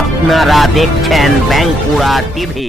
আপনারা দেখছেন Bankura TV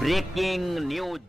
breaking news.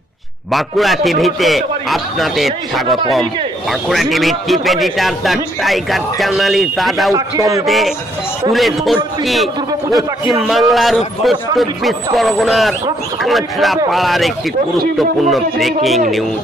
Bankura টিভিতে আপনাদের স্বাগতম। বাঁকুড়া টিভির chief editor the tiger journalist দাদা উত্তম দে তুলে ধরছি পশ্চিম বাংলার উত্তর 24 পরগনার কাঁচরাপাড়ার একটি গুরুত্বপূর্ণ ব্রেকিং নিউজ।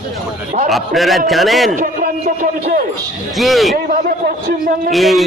আপনারা জানেন যে এই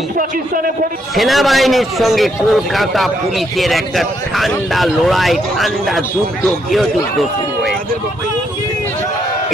সেনাবাহিনীর সঙ্গে কলকাতা পুলিশের একটা ঠান্ডা লড়াই, ঠান্ডা যুদ্ধ, গৃহযুদ্ধ শুরু হয়েছে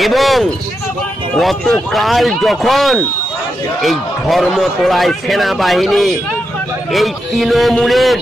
এবং গতকাল যখন এই ধর্মতলায় সেনাবাহিনী এই তৃণমূলের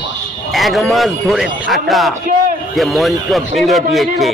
1 মাস ধরে থাকা যে মঞ্চ ভেঙে দিয়েছে,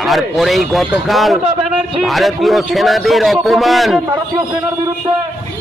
তারপরেই গতকাল ভারতীয় সেনাদের অপমান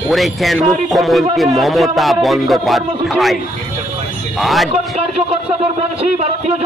করেছেন মুখ্যমন্ত্রী মমতা বন্দ্যোপাধ্যায়। আজ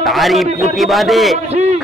তারই প্রতিবাদে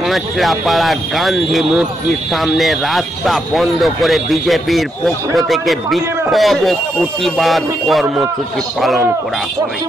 কাঁচরাপাড়া গান্ধী মূর্তির সামনে রাস্তা বন্ধ করে বিজেপির পক্ষ থেকে বিক্ষোভ ও প্রতিবাদ কর্মসূচি পালন করা হয়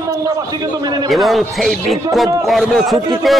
এবং সেই বিক্ষোভ কর্মসূচিতে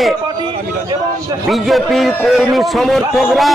বিজেপির কর্মী সমর্থকরা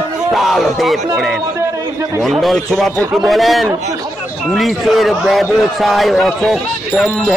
উত্তাল হয়ে পড়েন। মন্ডল সভাপতি বলেন, পুলিশের ব্যবসায় অশোক স্তম্ভ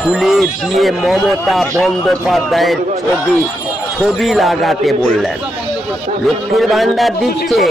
খুলে দিয়ে মমতা বন্দ্যোপাধ্যায়ের ছবি লাগাতে বললেন। লক্ষ্মীর ভান্ডার দিচ্ছে,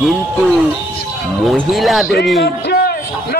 কিন্তু মহিলাদেরই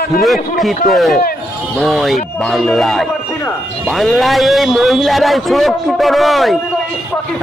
সুরক্ষিত নয় বাংলায়। বাংলায় এই মহিলারাই সুরক্ষিত নয়,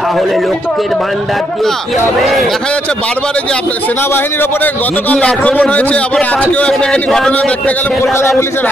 তাহলে লক্ষ্মীর ভান্ডার দিয়ে কি হবে? দেখা যাচ্ছে বারবার যে সেনাবাহিনীর উপরে গতকাল আক্রমণ হয়েছে, আবার আজকেও একটা ঘটনা দেখতে গেলে কলকাতা পুলিশের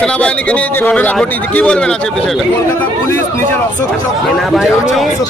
সেনাবাহিনীকে নিয়ে যে ঘটনা ঘটিয়েছে, কি বলবেন আছে বিষয়টা? কলকাতা পুলিশ নিজের অশোক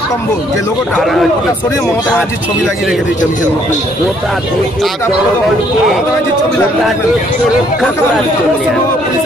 স্তম্ভ যে লোগোটা ওটা সরিয়ে মমতা ব্যানার্জির ছবি লাগিয়ে রেখে দিয়েছে। পুলিশের মাথায়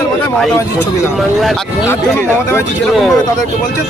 মমতা ব্যানার্জির ছবি লাগানো, মমতা ব্যানার্জি যেরকম তাদেরকে বলছে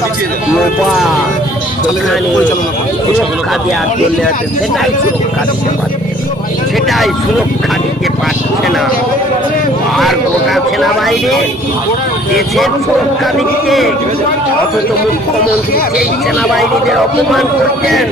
সেটাই সুরক্ষা দিতে পারছে না। আর গোটা সেনাবাহিনী দেশের সুরক্ষা দিচ্ছে, অথচ মুখ্যমন্ত্রী সেই সেনাবাহিনীদের অপমান করছেন।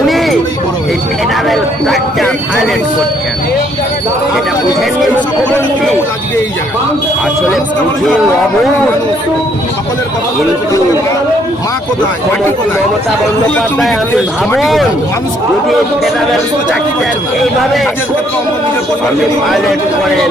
উনি এই ফেডারেল স্ট্রাকচার ভায়োলেট করছেন, সেটা বুঝেননি মুখ্যমন্ত্রী। আসলে বুঝে অবুঝ, কিন্তু মমতা বন্দ্যোপাধ্যায় আমি ভাবুন যদি ফেডারেল স্ট্রাকচার এইভাবে ভায়োলেট করেন,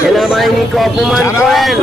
সেনাবাহিনীকে অপমান করেন,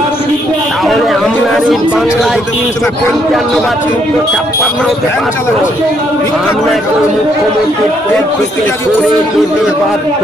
তাহলে আমরা এই বাংলায় 355 বা 356 হতে পারত। আপনাকে মুখ্যমন্ত্রীর পদ থেকে সরিয়ে দিতে বাধ্য,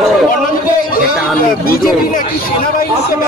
এটা আমি বুঝুন।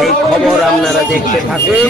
এই খবর আপনারা দেখতে থাকেন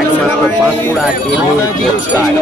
একমাত্র বাঁকুড়া টিভির পর্দায়।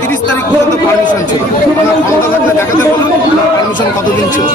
30 তারিখ পর্যন্ত পারমিশন ছিল, আমার ক্ষমতা থাকলে দেখাতে বলুন পারমিশন কতদিন ছিল।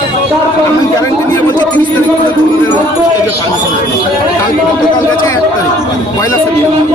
আমি গ্যারান্টি দিয়ে বলছি 30 তারিখ পর্যন্ত পারমিশন ছিল। কাল গতকাল গেছে 1 তারিখ, 1 সেপ্টেম্বর।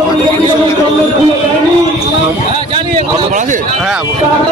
হ্যাঁ,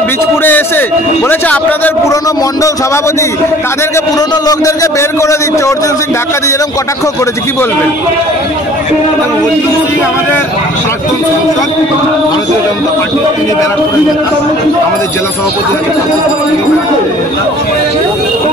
বীজপুরে এসে বলেছে আপনাদের পুরনো মন্ডল সভাপতি তাদেরকে পুরনো লোকদেরকে বের করে দিচ্ছে, অর্জুন সিং ঢাকা দিয়ে এরকম কটাক্ষ করেছে, কি বলবেন? অর্জুন সিং আমাদের প্রাক্তন সাংসদ, ভারতীয় জনতা পার্টি, তিনি ব্যারাকপুরের নেতা, আমাদের জেলা সভাপতি আছে,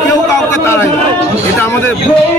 কেউ কাউকে তাড়ায় না। এটা আমাদের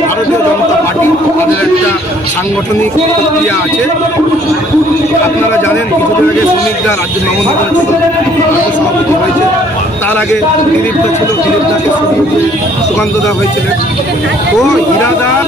ভারতীয় জনতা পার্টি, আমাদের একটা সাংগঠনিক প্রক্রিয়া আছে। আপনারা জানেন কিছুদিন আগে শ্রমিকরা রাজ্য নবনির্বাচিত রাজ্য সভাপতি হয়েছে, তার আগে দিলীপদা ছিল, দিলীপদাকে সরিয়ে দিয়ে সুকান্তদা হয়েছিলেন। তো হীরাদার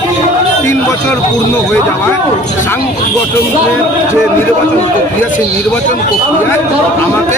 3 বছর পূর্ণ হয়ে যাওয়ায় সাংগঠনের যে নির্বাচন প্রক্রিয়া, সেই নির্বাচন প্রক্রিয়ায় আমাকে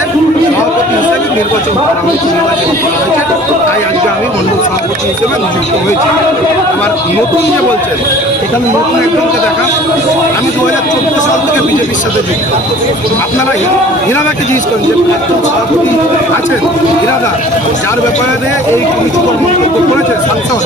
সভাপতি হিসেবে নির্বাচন করা হয়েছে, তাই আজকে আমি মণ্ডল সভাপতি হিসেবে নিযুক্ত হয়েছি। আবার নতুন যে বলছেন, এখানে নতুন একজনকে দেখা, আমি 2014 সাল থেকে বিজেপির সাথে যুক্ত। আপনারা হীরাদাকে জিজ্ঞেস করেন যে সভাপতি আছেন হীরাদা, যার ব্যাপারে এই কমিটিকর মন্তব্য করেছে সাংসদ,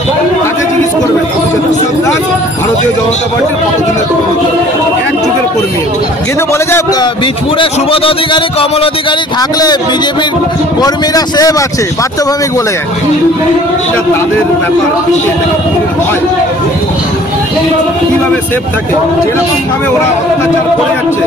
তাকে জিজ্ঞেস করবেন। তুষার দাস ভারতীয় জনতা পার্টির কতদিনের কর্মী, 1 যুগের কর্মী। কিন্তু বলে যে বীজপুরে সুবোধ অধিকারী, কমল অধিকারী থাকলে বিজেপির কর্মীরা সেভ আছে, পার্থভূমিক বলে যায়। এটা তাদের ব্যাপার, হয় কিভাবে সেফ থাকে, যেরকম ভাবে ওরা অত্যাচার করে যাচ্ছে।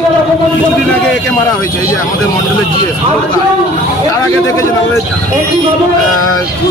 কিছুদিন আগে একে মারা হয়েছে, এই যে আমাদের মন্ডলের জিএস, তার আগে দেখেছেন আমাদের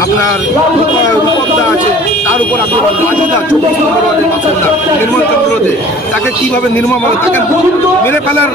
আপনার রূপকদা আছে, তার উপর আক্রমণ, রাজুদা 24 নম্বর ওয়ার্ডের বাসিন্দা নির্মল চন্দ্র দে, তাকে কিভাবে নির্মমভাবে তাকে মেরে ফেলার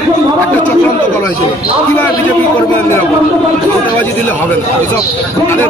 একটা চক্রান্ত করা হয়েছিল। কিভাবে বিজেপি কর্মীরা নিরাপদ? ক্ষমতাবাজি দিলে হবে না, এসব তাদের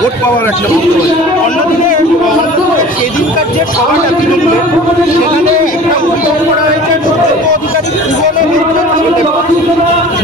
ভোট পাওয়ার একটা বক্তব্য। অন্যদিকে সেদিনকার যে সভাটা তৃণমূলে, সেখানে একটা অভিযোগ করা হয়েছে শুভেন্দু অধিকারী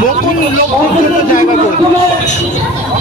নতুন লোকদের জন্য জায়গা করে।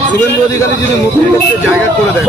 শুভেন্দু অধিকারী যদি নতুন লোকদের জায়গা করে দেয়,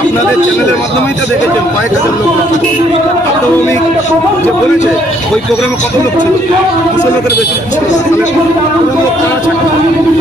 আপনাদের চ্যানেলের মাধ্যমেই তো দেখেছেন কয়েক হাজার লোক আত্মভূমিক যে বলেছে, ওই প্রোগ্রামে কত লোক ছিল? 200 লোকের বেশি। পুরো লোক তারা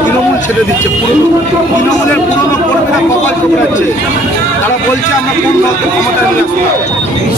তৃণমূল ছেড়ে দিচ্ছে, তৃণমূলের পুরোনো কর্মীরা কপাল ঠোকরাচ্ছে। তারা বলছে আমরা কোন দলকে ক্ষমতায় নিয়ে আসবো।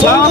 সব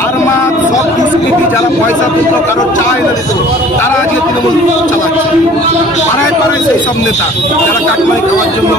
হারমাত, সব দুষ্কৃতি, যারা পয়সা তুলত, কারো চা এনে দিত, তারা আজকে তৃণমূল চালাচ্ছে। পাড়ায় পাড়ায় সেই সব নেতা যারা কাটমানি খাওয়ার জন্য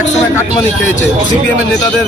একসময় কাটমানি খেয়েছে, সিপিএমের নেতাদের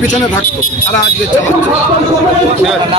পিছনে থাকতো, তারা আজকে চালাচ্ছে।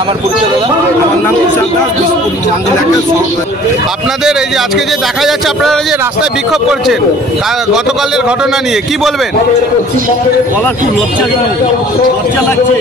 আমার পরিচয় দাদা, আমার নাম তুষার দাস, বিশপুর মন্ডল 1-এর সভাপতি। আপনাদের এই যে আজকে যে দেখা যাচ্ছে আপনারা যে রাস্তায় বিক্ষোভ করছেন গতকালের ঘটনা নিয়ে, কি বলবেন? বলার খুব লজ্জা লাগছে।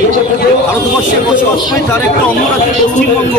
ভারতবর্ষে বসবাস করে তার একটা অন্য রাজ্য পশ্চিমবঙ্গ,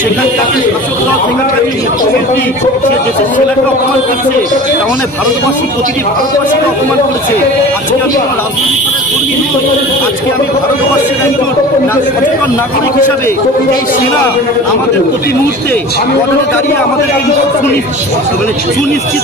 সেখানকার শাসক দল, সেখানকার মুখ্যমন্ত্রী সে দেশের ছেলেকে অপমান করছে, তার মানে ভারতবর্ষের প্রতিটি ভারতবাসীকে অপমান করেছে। আজকে আমি কোনো রাজনৈতিক দলের কর্মী নই, আজকে আমি ভারতবর্ষের একজন সচেতন নাগরিক হিসাবে এই সেনা আমাদের প্রতি মুহূর্তে বর্ডারে দাঁড়িয়ে আমাদেরকে সুনিশ্চিত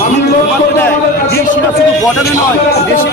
বার্তা দেয়। যে সেনা শুধু বর্ডারে নয়, দেশের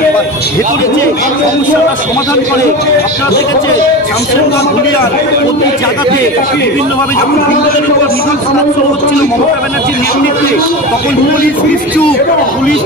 ভেতরে যে সমস্যাটা সমাধান করে। আপনারা দেখেছেন শামশেরগঞ্জ, হুলিয়ার প্রতি জায়গাতে বিভিন্নভাবে যখন হিন্দুদের উপর নিধন শুরু হচ্ছিল মমতা ব্যানার্জির নেতৃত্বে, তখন পুলিশ নিশ্চুপ, পুলিশ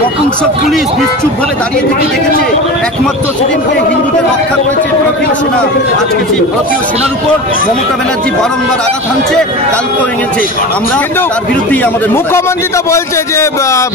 নপুংসক পুলিশ নিশ্চুপভাবে দাঁড়িয়ে থেকে দেখেছে। একমাত্র সেদিনকে হিন্দুদের রক্ষা করেছে ভারতীয় সেনা। আজকে সেই ভারতীয় সেনার উপর মমতা ব্যানার্জি বারংবার আঘাত হানছে, কালকে এনেছে। আমরা তার বিরুদ্ধেই আমাদের মুখ্যমন্ত্রী তো বলছে যে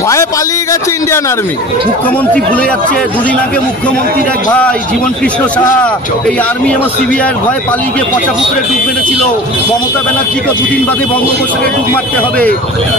ভয়ে পালিয়ে গেছে ইন্ডিয়ান আর্মি। মুখ্যমন্ত্রী ভুলে যাচ্ছে, দুদিন আগে মুখ্যমন্ত্রীর এক ভাই জীবন কৃষ্ণ সাহা এই আর্মি এবং সিবিআইয়ের ভয়ে পালিয়ে গিয়ে পচা পুকুরে ডুব মেরেছিল। মমতা ব্যানার্জিকে দুদিন বাদে বঙ্গোপসাগরে ডুব মারতে হবে,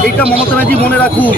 এইটা মমতা ব্যানার্জি মনে রাখুন।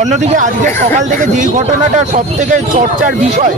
অন্যদিকে আজকে সকাল থেকে যেই ঘটনাটা সব থেকে চর্চার বিষয়,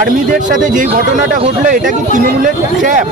আর্মিদের সাথে যেই ঘটনাটা ঘটলো, এটা কি তৃণমূলের ট্র্যাপ?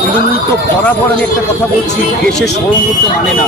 তৃণমূল তো বরাবর, আমি একটা কথা বলছি, দেশের সর্বমূর্ত মানে না,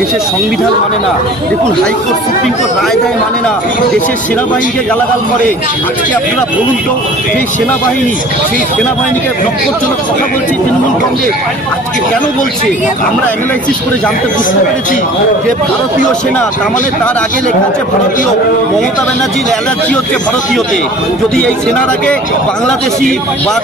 দেশের সংবিধান মানে না। দেখুন, হাইকোর্ট সুপ্রিম কোর্ট রায় দেয় মানে না, দেশের সেনাবাহিনীকে গালাগাল করে। আজকে আপনারা বলুন তো, সেই সেনাবাহিনী, সেই সেনাবাহিনীকে নক্ষরজনক কথা বলছি তৃণমূল কংগ্রেস। আজকে কেন বলছে? আমরা অ্যানালাইসিস করে বুঝতে পেরেছি যে ভারতীয় সেনা, তার মানে তার আগে লেখা আছে ভারতীয়। মমতা ব্যানার্জির অ্যালার্জি হচ্ছে ভারতীয়তে। যদি এই সেনার আগে বাংলাদেশি বা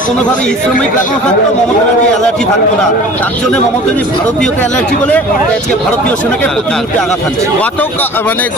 কোনোভাবে ইসলামিক লাগানো থাকতো, মমতা ব্যানার্জি অ্যালার্জি থাকতো না। তার জন্য মমতা ভারতীয়কে অ্যালার্জি বলে আজকে ভারতীয় সেনাকে প্রতি মুহূর্তে আঘাত হানছে।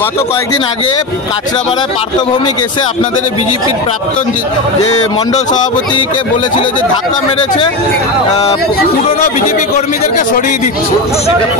গত কয়েকদিন আগে কাঁচরাপাড়ায় পার্থভৌমিক এসে আপনাদের বিজেপির প্রাক্তন যে মণ্ডল সভাপতিকে বলেছিল যে ধাক্কা মেরেছে, পুরনো বিজেপি কর্মীদেরকে সরিয়ে দিচ্ছে।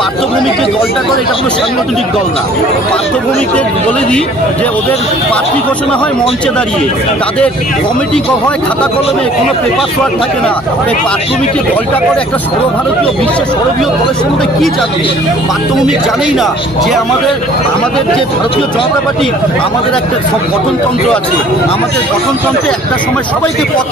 পার্থভৌমিক যে দলটা করে, এটা কোনো সাংগঠনিক দল না। পার্থভৌমিককে বলে দিই যে ওদের প্রার্থী ঘোষণা হয় মঞ্চে দাঁড়িয়ে, তাদের কমিটি হয় খাতা কলমে, কোনো পেপার ওয়ার্ক থাকে না। তাই পার্থভৌমিককে দলটা করে একটা সর্বভারতীয় বিশ্বের সর্ববৃহৎ দলের সম্বন্ধে কী জানবে? পার্থভৌমিক জানেই না যে আমাদের যে ভারতীয় জনতা পার্টি, আমাদের একটা গঠনতন্ত্র আছে। আমাদের গঠনতন্ত্রে একটা সময় সবাইকে পথ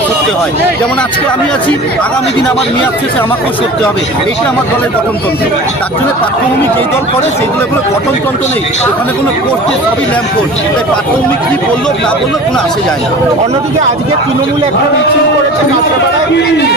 করতে হয়। যেমন আজকে আমি আছি, আগামী দিন আমার মেয়াদ শেষে আমাকেও সরতে হবে, এইটা আমার দলের গঠনতন্ত্র। তার জন্য পার্থভৌমিক যেই দল করে সেইগুলো কোনো গঠনতন্ত্র নেই, এখানে কোনো কোর্স নেই, সবই ল্যাম্প কোর্স। তাই পার্থভৌমিক কী বললো না বললো কোনো আসে যায় না। অন্যদিকে আজকে তৃণমূল একটা মিছিল করেছে কাঁচরাপাড়ায়,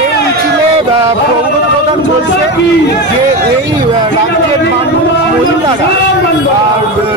এই মিছিলে পৌরপ্রধান বলছে যে এই রাজ্যের মানুষ, মহিলারা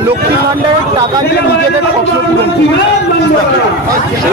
লক্ষ্মী ভাণ্ডারের টাকা নিয়ে নিজেদের স্বপ্ন পূরণ করবে।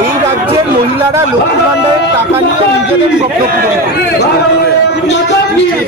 এই রাজ্যের মহিলারা লক্ষ্মী ভাণ্ডারের টাকা নিয়ে নিজেদের স্বপ্ন পূরণ করবে।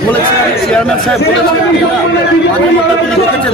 বলেছেন চেয়ারম্যান সাহেব বলেছেন মাঝে মধ্যে বলে দেখেছেন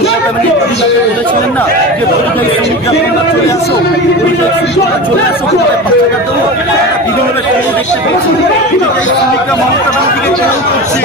বলেছিলেন না যে পরিযায়ী শ্রমিকরা চলে আসো, পরিযায়ী শ্রমিকরা চলে আসো, বাচ্চাটা দেবো, বিভিন্নভাবে খবর দেখতে পাচ্ছি। পরিযায়ী শ্রমিকরা মমতা ব্যানার্জিকে চ্যালেঞ্জ করছে,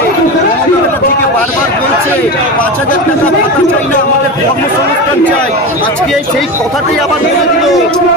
মমতা ব্যানার্জিকে বারবার বলছে 5,000 টাকা ভাতা চাই না, আমাদের কর্মসংস্থান চাই। আজকে সেই কথাটাই আবার বলে দিল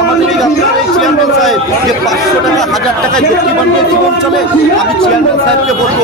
আমাদের এই আপনার এই চেয়ারম্যান সাহেব যে 500 টাকা 1000 টাকায় লক্ষ্মী ভাণ্ডারের জীবন চলে। আমি চেয়ারম্যান সাহেবকে বলবো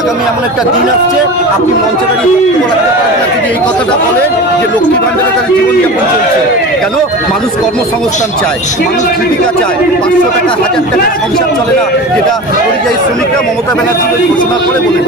আগামী এমন একটা দিন আসছে আপনি মঞ্চে দাঁড়িয়ে বক্তব্য রাখতে পারবেন না যদি এই কথাটা বলেন যে লক্ষ্মী ভাণ্ডারে তাদের জীবনযাপন চলছে। কেন? মানুষ কর্মসংস্থান চায়, মানুষ জীবিকা চায়। 500 টাকা 1000 টাকায় সংসার চলে না, যেটা পরিযায়ী শ্রমিকরা মমতা ব্যানার্জি ঘোষণা করে বলে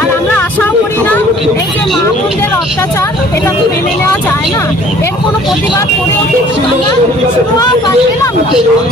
আর আমরা আশাও করি না এই যে মা বোনদের অত্যাচার এটা তো মেনে নেওয়া যায় না, এর কোনো প্রতিবাদ করেও কিন্তু আমরা পেলাম না।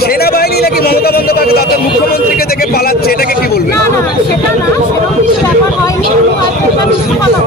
সেনাবাহিনী নাকি মমতা বন্দ্যোপাধ্যায় তাদের মুখ্যমন্ত্রীকে দেখে পালাচ্ছে, এটাকে কি বলবেন? না না সেটা না, সেরকম কিছু ব্যাপার হয়নি। এটা মিথ্যে কথা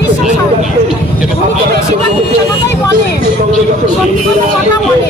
বিশ্বাস হয় বেশিরভাগ মিথ্যে কথাই বলে, সত্যি কথা বলে।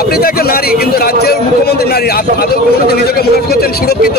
আপনি তো একটা নারী, কিন্তু রাজ্যের মুখ্যমন্ত্রী নারী, আদৌ কোনো নিজেকে মনে করছেন সুরক্ষিত?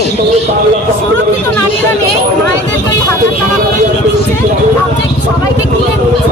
সুরক্ষিত নারীরা নেই, মায়েদের তো এই 1000 টাকা করে দিচ্ছে, ভাবছে সবাইকে কিনে দিচ্ছে,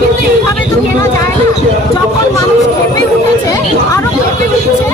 কিন্তু এইভাবে তো কেনা যায় না। যখন মানুষ খেপে উঠেছে, আরো খেপে উঠছে,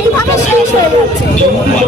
এইভাবে শেষ হয়ে যাচ্ছে।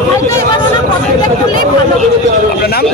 হয়তো এবার ওরা পদত্যাগ করলেই ভালো। আপনার নাম?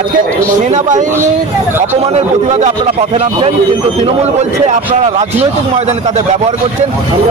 আজকে সেনাবাহিনীর অপমানের প্রতিবাদে আপনারা পথে নামছেন, কিন্তু তৃণমূল বলছে আপনারা রাজনৈতিক ময়দানে তাদের ব্যবহার করছেন।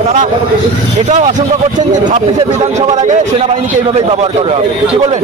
তারা এটাও আশঙ্কা করছেন যে 26শে বিধানসভার আগে সেনাবাহিনীকে এইভাবেই ব্যবহার করা হবে। কি বলবেন?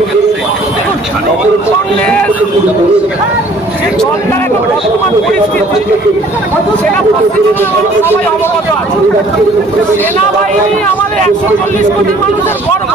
সেনাবাহিনী আমাদের 140 কোটি মানুষের গর্ব।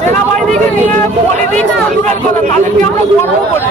সেনাবাহিনীকে নিয়ে পলিটিক্স দূরের কথা, তাদেরকে আমরা গর্ব করি।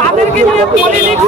তাদেরকে নিয়ে পলিটিক্স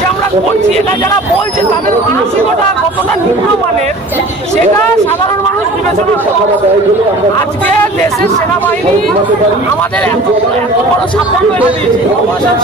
যে আমরা করছি, এটা যারা বলছে তাদের মানসিকতা কতটা নিম্নমানের সেটা সাধারণ মানুষ বিবেচনা করে। আজকে দেশের সেনাবাহিনী আমাদের এত বড় সাফল্য এনে দিয়েছে,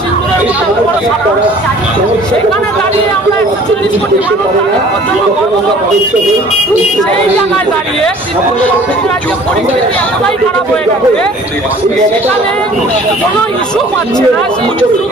সিন্দুরের মতো এত বড় সাফল্য, সেখানে দাঁড়িয়ে আমরা 140 কোটি মানুষ তাদের জন্য গর্ব করছি। সেই জায়গায় দাঁড়িয়ে রাজ্যে পরিস্থিতি এতটাই খারাপ হয়ে গেছে, সেখানে কোনো ইস্যু পাচ্ছে না, সেই ইস্যু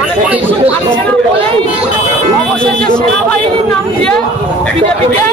মানে কোনো ইস্যু পাচ্ছে না বলেই অবশেষে সেনাবাহিনীর নাম দিয়ে বিজেপিকে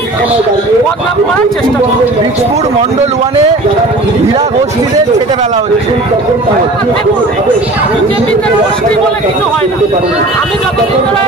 বদনাম করার চেষ্টা করছে। বীজপুর মন্ডল 1-এ হীরা গোষ্ঠীদের ছেটে ফেলা হচ্ছে। বিজেপিতে গোষ্ঠী বলে কিছু হয় না। আমি যতদিন ধরে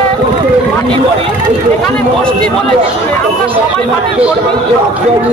পার্টি করি, এখানে গোষ্ঠী বলে কিছু নেই। আমরা সবাই পার্টি কর্মী।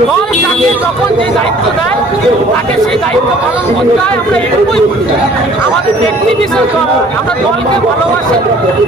দল যাকে যখন যে দায়িত্ব দেয় তাকে সেই দায়িত্ব পালন করতে হয়। আমরা এটুকুই করি, আমাদের ব্যক্তি বিশেষ দল নয়। আমরা দলকে ভালোবাসি,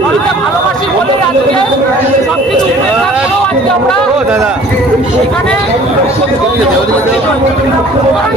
দলকে ভালোবাসি বলেই আজকে সব কিছু উপেক্ষা করেও আজকে আমরা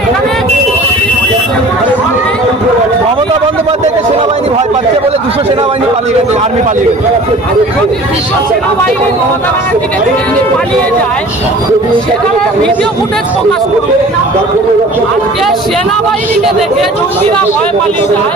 এখানে মমতা বন্দ্যোপাধ্যায়কে সেনাবাহিনী ভয় পাচ্ছে বলে 200 সেনাবাহিনী পালিয়ে গেছে, আর্মি পালিয়ে গেছে। সেনাবাহিনী মমতা ব্যানার্জিকে থেকে যদি পালিয়ে যায়, সেখানে ভিডিও ফুটেজ প্রকাশ করবে। আজকে সেনাবাহিনীকে দেখে জঙ্গিরা ভয় পালিয়ে যায়,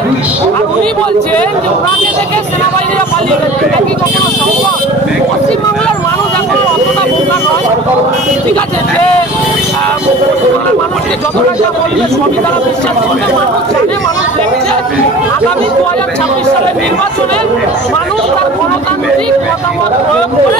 আর উনি বলছেন যে ওনাকে দেখে সেনাবাহিনীরা পালিয়ে গেছে। এটা কি কখনো সম্ভব? পশ্চিমবাংলার মানুষ এখন অতটা বোকা নয়, ঠিক আছে? যে পশ্চিমবাংলার মানুষকে যতটা যা বলবে সবই তারা বিশ্বাস করবে। মানুষ জানে, মানুষ দেখছে আগামী 2026 সালের নির্বাচনে মানুষ তার গণতান্ত্রিক মতামত প্রয়োগ করে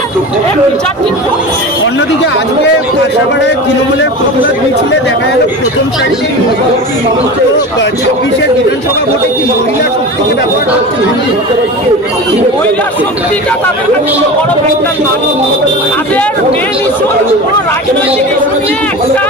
এর বিচার ঠিক করবে। অন্যদিকে আজকে কাঁচরাপাড়ায় তৃণমূলের প্রতিবাদ মিছিলে দেখা গেল প্রথম সারিতে 26শে বিধানসভা ভোটে কি মহিলা শক্তিকে ব্যবহার করছে? মহিলার শক্তিটা তাদের কাছে কোনো বড় প্রবলেম নয়। তাদের মেন ইস্যু কোনো রাজনৈতিক ইস্যু নিয়ে একটা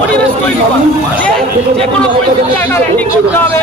পরিবেশ তৈরি করা, যে কোনো পরিস্থিতিতে একটা র্যালি করতে হবে,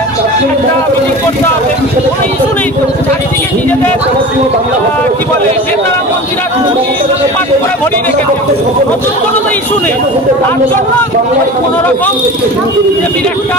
একটা মিটিং করতে হবে, কোনো ইস্যু নেই। চারিদিকে নিজেদের কি বলে নেতারা মন্ত্রীরা পাঠ করে ভরিয়ে রেখেছে। নতুন কোনো তো ইস্যু নেই, তার জন্য কোনো রকম বিজেপির একটা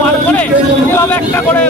পার করে এভাবে একটা করে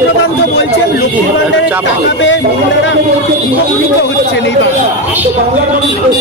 প্রধান তো বলছেন লক্ষ্মীর ভান্ডারের টাকা পেয়ে মহিলারা উপকৃত হচ্ছেন এইবার।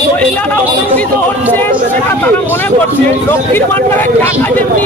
মহিলারা উপকৃত হচ্ছে সেটা তারা মনে করছে লক্ষ্মীর ভান্ডারের টাকা যেমনি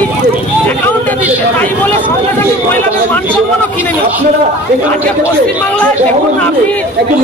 অ্যাকাউন্টে দিচ্ছে তাই বলে সঙ্গে সঙ্গে মহিলাদের মান সম্মানও কিনে নিচ্ছে। আজকে পশ্চিমবাংলায় দেখুন আপনি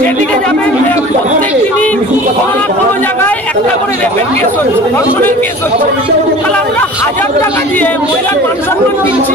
যেদিকে যাবেন প্রত্যেক দিনই কোনো না কোনো জায়গায় একটা করে রেপের কেস হচ্ছে, ধর্ষণের কেস হচ্ছে। তাহলে আমরা 1000 টাকা দিয়ে মহিলার মান সম্মান কিনছি।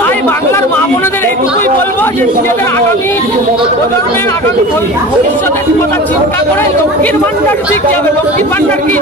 তাই বাংলার মা বোনেদের এইটুকুই বলবো যে নিজেদের আগামী প্রজন্মের আগামী ভবিষ্যতের কথা চিন্তা করে লক্ষ্মীর ভান্ডার ঠিক যাবে। লক্ষ্মীর ভান্ডার কি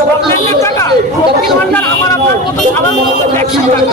গভর্নমেন্টের টাকা? লক্ষ্মীর ভান্ডার আমার আপনার মতো সাধারণ ট্যাক্সের টাকা।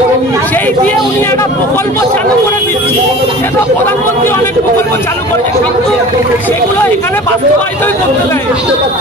সেই দিয়ে উনি একটা প্রকল্প চালু করে দিচ্ছে। সেটা প্রধানমন্ত্রী অনেক প্রকল্প চালু করেছে, কিন্তু সেগুলো এখানে বাস্তবায়িতই করতে দেয়।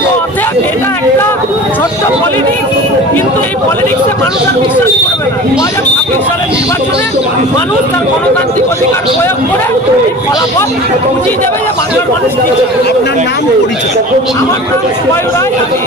তো অতএব এটা একটা ছোট্ট পলিটিক্স, কিন্তু এই পলিটিক্সে মানুষ আর বিশ্বাস করবে না। 2026 সালের নির্বাচনে মানুষ তার গণতান্ত্রিক অধিকার প্রয়োগ করে এই ফলাফল বুঝিয়ে দেবে যে বাংলার মানুষ কি চায়। আপনার নাম পরিচয়? আমার নাম সুবায়ু রায়, আমি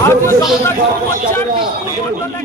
ভারতীয় জনতা যুব মোর্চার বিষ্ণুপুর মণ্ডলের